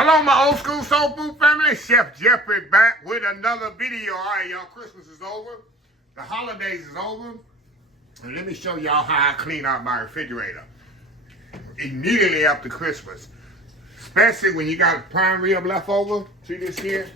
Hello, my old school soul food family. Chef Jeffrey back with another video. All right, y'all, Christmas is over. The holidays is over. And let me show y'all how I clean out my refrigerator immediately after Christmas. Especially when you got prime rib left over. See this here?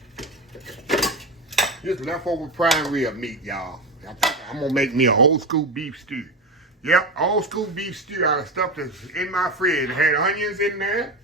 This leftover prime rib meat, y'all. I'm going to make me an old school beef stew. Yep, old school beef stew out of stuff that's in my fridge. I had onions in there.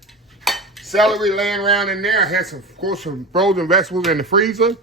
Celery laying around in there. I had some, of course, some frozen vegetables in the freezer.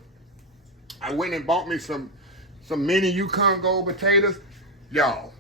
I went and bought me some mini Yukon Gold potatoes. Y'all,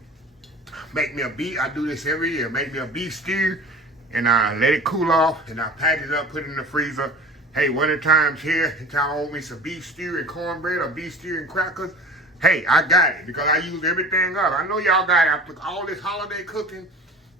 make me a beef. I do this every year. Make me a beef stew, and I let it cool off, and I pack it up, put it in the freezer. Hey, winter time's here. If y'all want me some beef stew and cornbread or beef stew and crackers, hey, I got it because I use everything up. I know y'all got it after all this holiday cooking.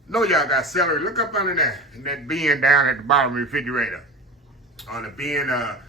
Know y'all got celery. Look up under there in that bin down at the bottom of the refrigerator. On the bin, that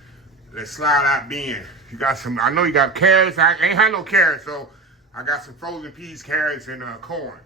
slide out bin. You got some, I know you got carrots. I ain't had no carrots, so I got some frozen peas, carrots, and corn.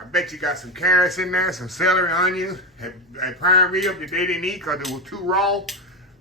I bet you got some carrots in there, some celery, onions, and prime rib that they didn't eat because it was too raw.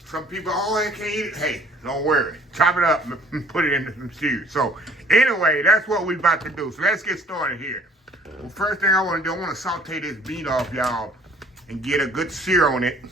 Some people, oh, I can't eat it. Hey, don't worry. Chop it up and put it in some stew. So anyway, that's what we about to do. So let's get started here. Well, first thing I want to do, I want to saute this meat off, y'all, and get a good sear on it.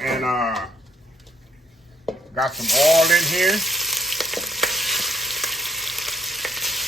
And got some oil in here.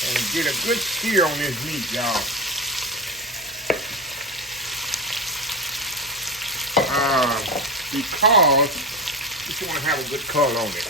And get a good sear on this meat, y'all. Because you just want to have a good color on it.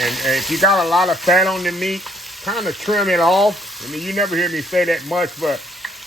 And if you got a lot of fat on the meat, kind of trim it off. I mean, you never hear me say that much, but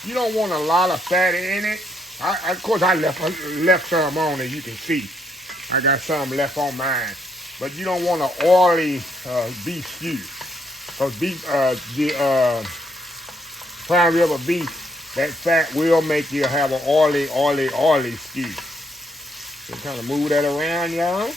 you don't want a lot of fat in it. Of course, I left some on, as you can see. I got some left on mine. But you don't want an oily beef stew. Because the prime rib of beef, that fat will make you have an oily stew. So kind of move that around, y'all.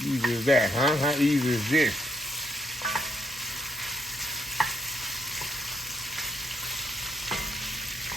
Easy as that, huh? How easy is this?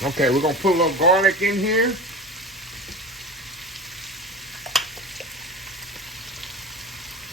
Okay, we're gonna put a little garlic in here.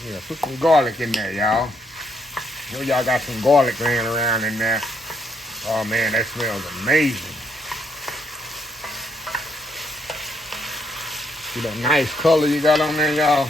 Yeah, put some garlic in there, y'all. I know y'all got some garlic laying around in there. Oh man, that smells amazing. See that nice color you got on there, y'all?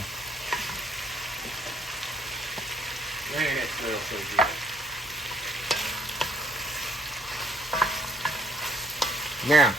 Man, that smells so good. Now,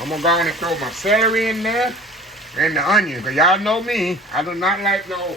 I'm going to go on and throw my celery in there and the onions. Because y'all know me, I do not like no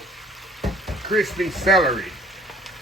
crispy celery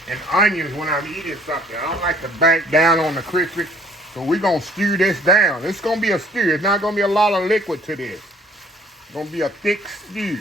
and onions when I'm eating something. I don't like to bite down on the crispy. So we're going to stew this down. It's going to be a stew. It's not going to be a lot of liquid to this. It's going to be a thick stew,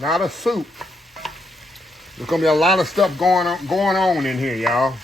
not a soup. There's gonna be a lot of stuff going on in here, y'all.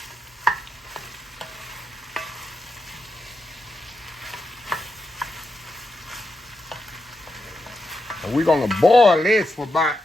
And we're gonna boil this for about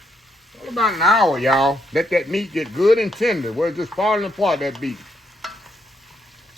an hour, y'all. Let that meat get good and tender. We're just falling apart, that beef.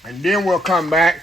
And then we'll come back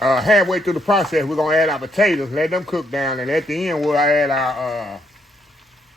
halfway through the process. We're gonna add our potatoes, let them cook down, and at the end we'll add our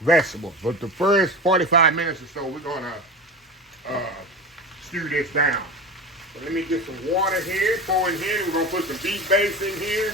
vegetables. But the first 45 minutes or so, we're gonna stew this down. So let me get some water here, pour in here. We're gonna put some beef base in here.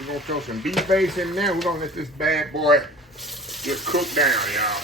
We're gonna throw some beef base in there. We're gonna let this bad boy just cook down, y'all.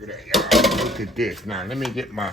Look at that, y'all. Look at this. Now let me get my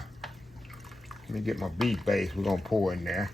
beef base. We're gonna pour in there.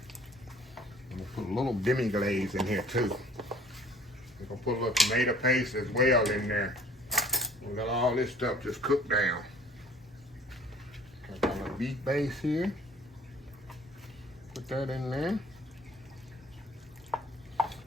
I'm gonna put a little demi glaze in here too. We're gonna put a little tomato paste as well in there. We got all this stuff just cooked down. Got a beef base here. Put that in there.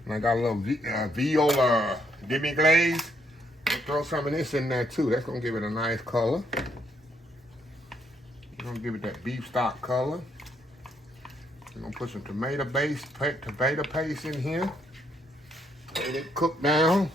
And I got a little viola demi glaze. Throw some of this in there too. That's gonna give it a nice color. We're gonna give it that beef stock color. We're gonna put some tomato paste in here. Let it cook down.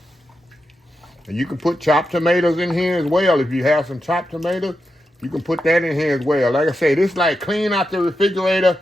And you can put chopped tomatoes in here as well. If you have some chopped tomatoes, you can put that in here as well. Like I say, this is like clean out the refrigerator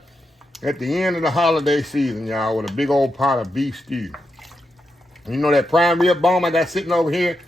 at the end of the holiday season, y'all, with a big old pot of beef stew. You know that prime rib bone I got sitting over here?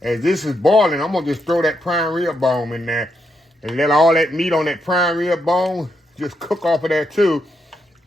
As this is boiling, I'm going to just throw that prime rib bone in there and let all that meat on that prime rib bone just cook off of that too.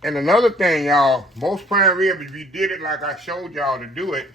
And another thing, y'all, most prime rib, if you did it like I showed y'all to do it,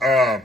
has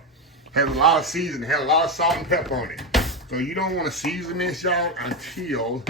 a lot of seasoning, has a lot of salt and pepper on it. So you don't want to season this, y'all, until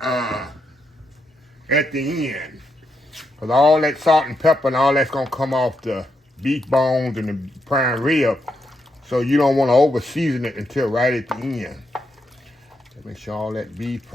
at the end. Because all that salt and pepper and all that's going to come off the beef bones and the prime rib. So you don't want to over season it until right at the end. Make sure all that beef,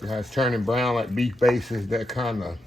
see how it's turning brown like beef bases, that kind of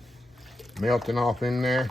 melting off in there.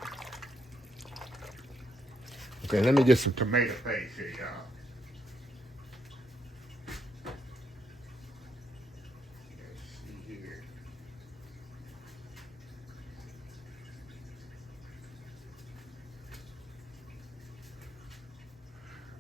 Okay, let me get some tomato paste here, y'all.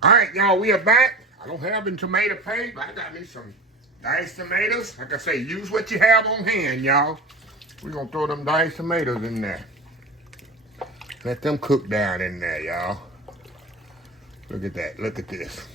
All right, y'all, we are back. I don't have any tomato paste, but I got me some diced tomatoes. Like I say, use what you have on hand, y'all. We're going to throw them diced tomatoes in there. Let them cook down in there, y'all. Look at that. Look at this.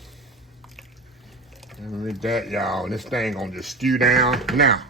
And look at that, y'all. This thing going to just stew down. Now,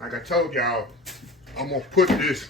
like I told y'all, I'm going to put this,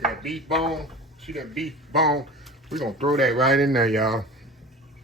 that beef bone. See that beef bone? We're going to throw that right in there, y'all.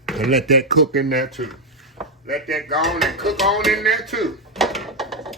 And let that cook in there too. Let that go on and cook on in there too.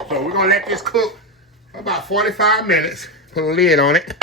So we're going to let this cook for about 45 minutes. Put a lid on it.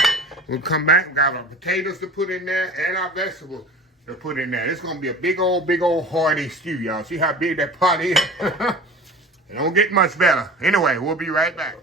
We'll come back. We got our potatoes to put in there and our vegetables to put in there. It's going to be a big old hearty stew, y'all. See how big that pot is? It don't get much better. Anyway, we'll be right back.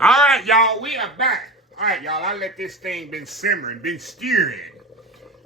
All right, y'all. We are back. All right, y'all. I let this thing been simmering, been steering.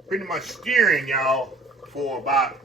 Pretty much steering, y'all, for about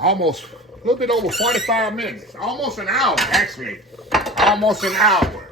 almost a little bit over 45 minutes. Almost an hour, actually. Almost an hour.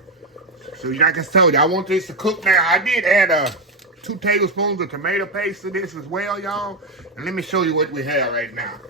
So like I told you, I want this to cook now. I did add 2 tablespoons of tomato paste to this as well, y'all. And let me show you what we have right now.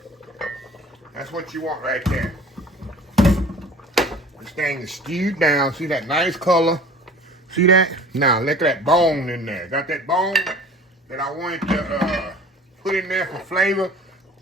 That's what you want right there. This thing is stewed down. See that nice color? See that? Now, look at that bone in there. Got that bone that I wanted to put in there for flavor.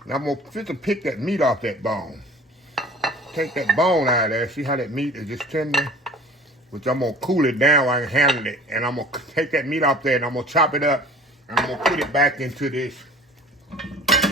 And I'm going to pick that meat off that bone. Take that bone out of there. See how that meat is just tender? Which I'm going to cool it down while I can handle it. And I'm going to take that meat off there and I'm going to chop it up. And I'm going to put it back into this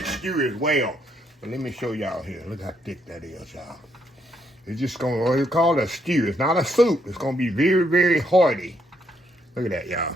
stew as well. But let me show y'all here. Look how thick that is, y'all. It's just going to, it's called a stew. It's not a soup. It's going to be very hearty. Look at that, y'all.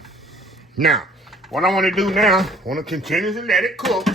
Now, what I want to do now, I want to continue to let it cook.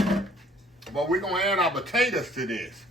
But we're going to add our potatoes to this.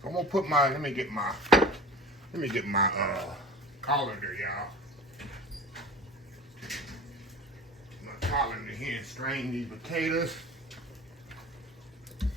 So I'm going to put my, let me get my colander, y'all. My colander here and strain these potatoes.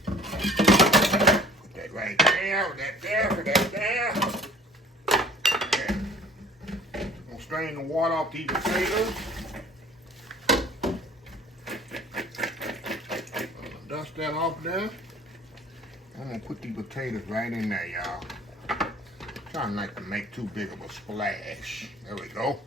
Put that right there, put that there, put that there. Okay. I'm going to strain the water off these potatoes. Dust that off there. I'm going to put these potatoes right in there, y'all. Trying not to make too big of a splash. There we go.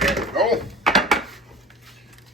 There we go.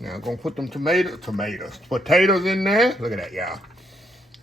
Now I'm going to put them potatoes in there. Look at that, y'all.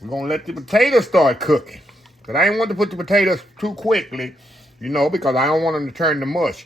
We're going to let the potatoes start cooking. But I ain't want to put the potatoes too quickly, you know, because I don't want them to turn to mush.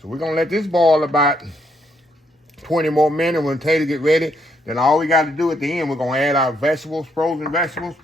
So we're going to let this boil about 20 more minutes. When the potatoes get ready, then all we got to do at the end, we're going to add our vegetables, frozen vegetables.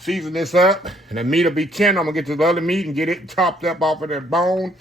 Season this up, and the meat will be tender. I'm going to get to the other meat and get it chopped up off of that bone.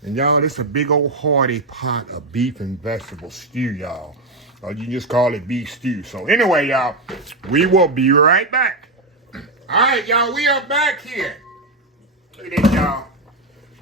And y'all, this is a big old hearty pot of beef and vegetable stew, y'all. Or you can just call it beef stew. So anyway, y'all, we will be right back. All right, y'all, we are back here. Look at this, y'all.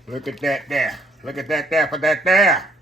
Look at that there. Look at that there for that there.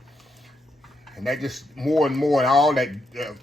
And that just more and more, all that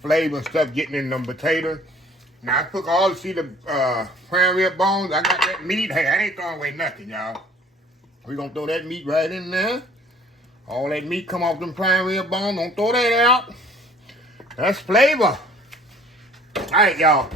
flavor and stuff getting in them potatoes. Now, I took all the prime rib bones. I got that meat. Hey, I ain't throwing away nothing, y'all. We're going to throw that meat right in there. All that meat come off them prime rib bones. Don't throw that out. That's flavor. All right, y'all.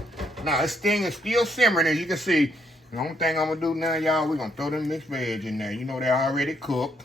Now, this thing is still simmering, as you can see. The only thing I'm going to do now, y'all, we're going to throw them mixed veg in there. You know they're already cooked.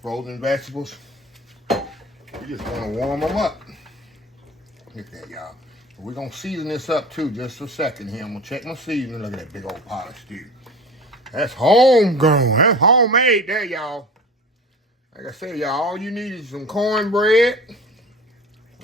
Frozen vegetables. We just want to warm them up. Look at that, y'all. We're going to season this up, too, just a second here. I'm going to check my seasoning. Look at that big old pot of stew. That's homegrown. That's homemade there, y'all. Like I said, y'all, all you need is some cornbread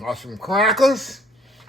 or some crackers.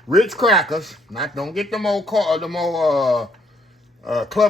Rich crackers. Don't get them old club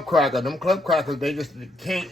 crackers. Them club crackers, they just can't,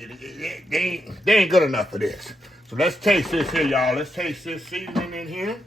they ain't good enough for this. So let's taste this here, y'all. Let's taste this seasoning in here.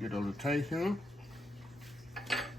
Get a little taste here.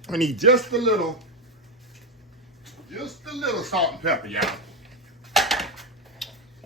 I need just a little salt and pepper, y'all.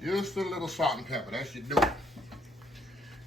Just a little salt and pepper. That should do it.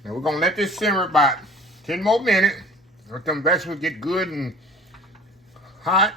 Now we're gonna let this simmer about 10 more minutes. Let them vegetables get good and hot.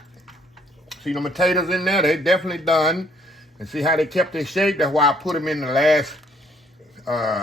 See the potatoes in there? They definitely done. And see how they kept their shape? That's why I put them in the last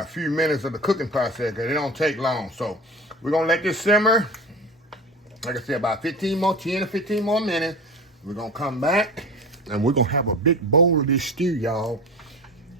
few minutes of the cooking process, because it don't take long. So we're gonna let this simmer. Like I said, about 10 to 15 more minutes. We're gonna come back and we're gonna have a big bowl of this stew, y'all.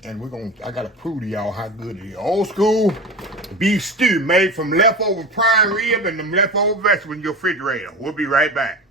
And I gotta prove to y'all how good it is. Old school beef stew made from leftover prime rib and them leftover vegetables in your refrigerator. We'll be right back.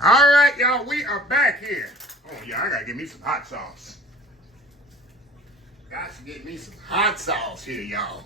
All right, y'all, we are back here. Oh, yeah, I gotta get me some hot sauce. Got to get me some hot sauce here, y'all.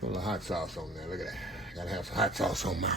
Put a little hot sauce on there. Look at that. Gotta have some hot sauce on my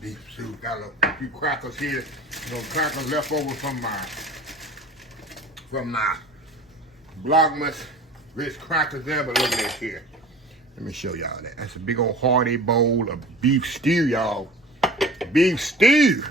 beef stew. Got a few crackers here. Those crackers left over from my Vlogmas rich crackers there, but look at this here. Let me show y'all that. That's a big old hearty bowl of beef stew, y'all. Beef stew.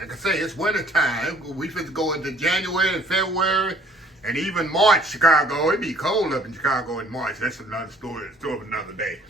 Like I say, it's winter time. We finna go into January and February and even March, Chicago. It'd be cold up in Chicago in March. That's another story of another day.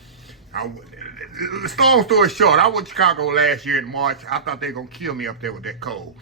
The long story short, I went to Chicago last year in March. I thought they were gonna kill me up there with that cold.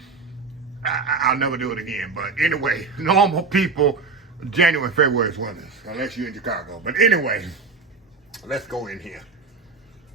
I'll never do it again. But anyway, normal people, January and February is winter, unless you're in Chicago. But anyway, let's go in here.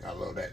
I love that.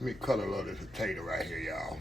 Let me cut a little this potato right here, y'all.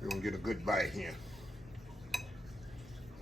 We're gonna get a good bite here.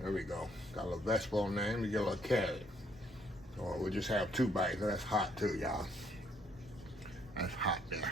There we go. Got a little vegetable on there. Let me get a little carrot. Or we'll just have 2 bites. That's hot too, y'all. That's hot there.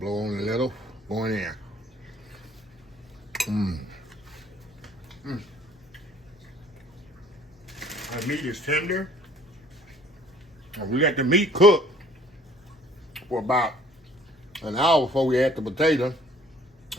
Blow on a little, go in there. Our meat is tender. And we let the meat cook for about an hour before we add the potato.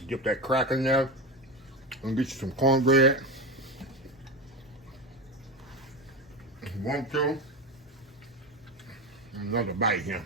Dip that cracker in there. And get you some cornbread. If you want to. Another bite here.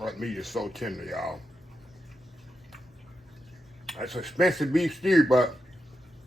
That meat is so tender, y'all. That's expensive beef stew, but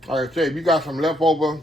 like I said, if you got some leftover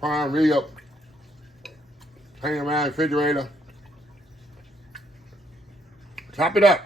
prime rib hanging around the refrigerator, chop it up.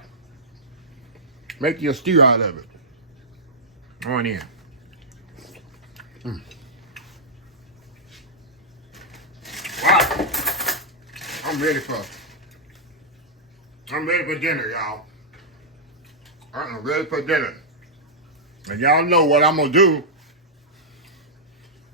Make your stew out of it. On in. Wow. I'm ready for dinner, y'all. I'm ready for dinner. And y'all know what I'm gonna do.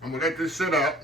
I'm gonna let this sit up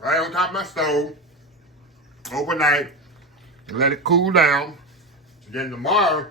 right on top of my stove overnight and let it cool down. And then tomorrow,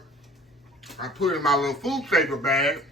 I put it in my little food saver bag.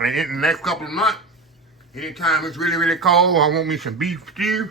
And in the next couple of months, anytime it's really, really cold, I want me some beef stew.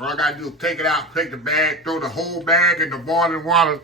All I gotta do is take it out, take the bag, throw the whole bag in the boiling water.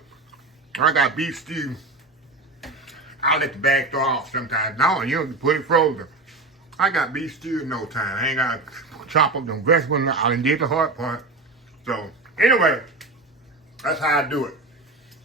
I got beef stew. I'll let the bag thaw off sometimes. No, you don't put it frozen. I got beef stew in no time. I ain't got to chop up them vegetables. I done did the hard part. So, anyway, that's how I do it.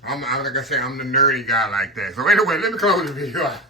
Like I said, I'm the nerdy guy like that. So, anyway, let me close the video out.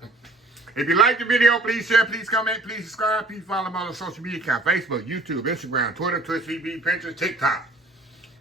If you like the video, please share, please comment, please subscribe, please follow me on the social media account, Facebook, YouTube, Instagram, Twitter, Twitch TV, Pinterest, TikTok,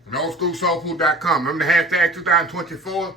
and oldschoolsoulfood.com. Remember the hashtag 2024,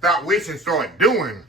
stop wishing, start doing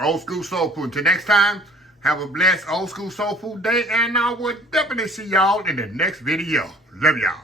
old school soul food. Until next time, have a blessed old school soul food day, and I will definitely see y'all in the next video. Love y'all.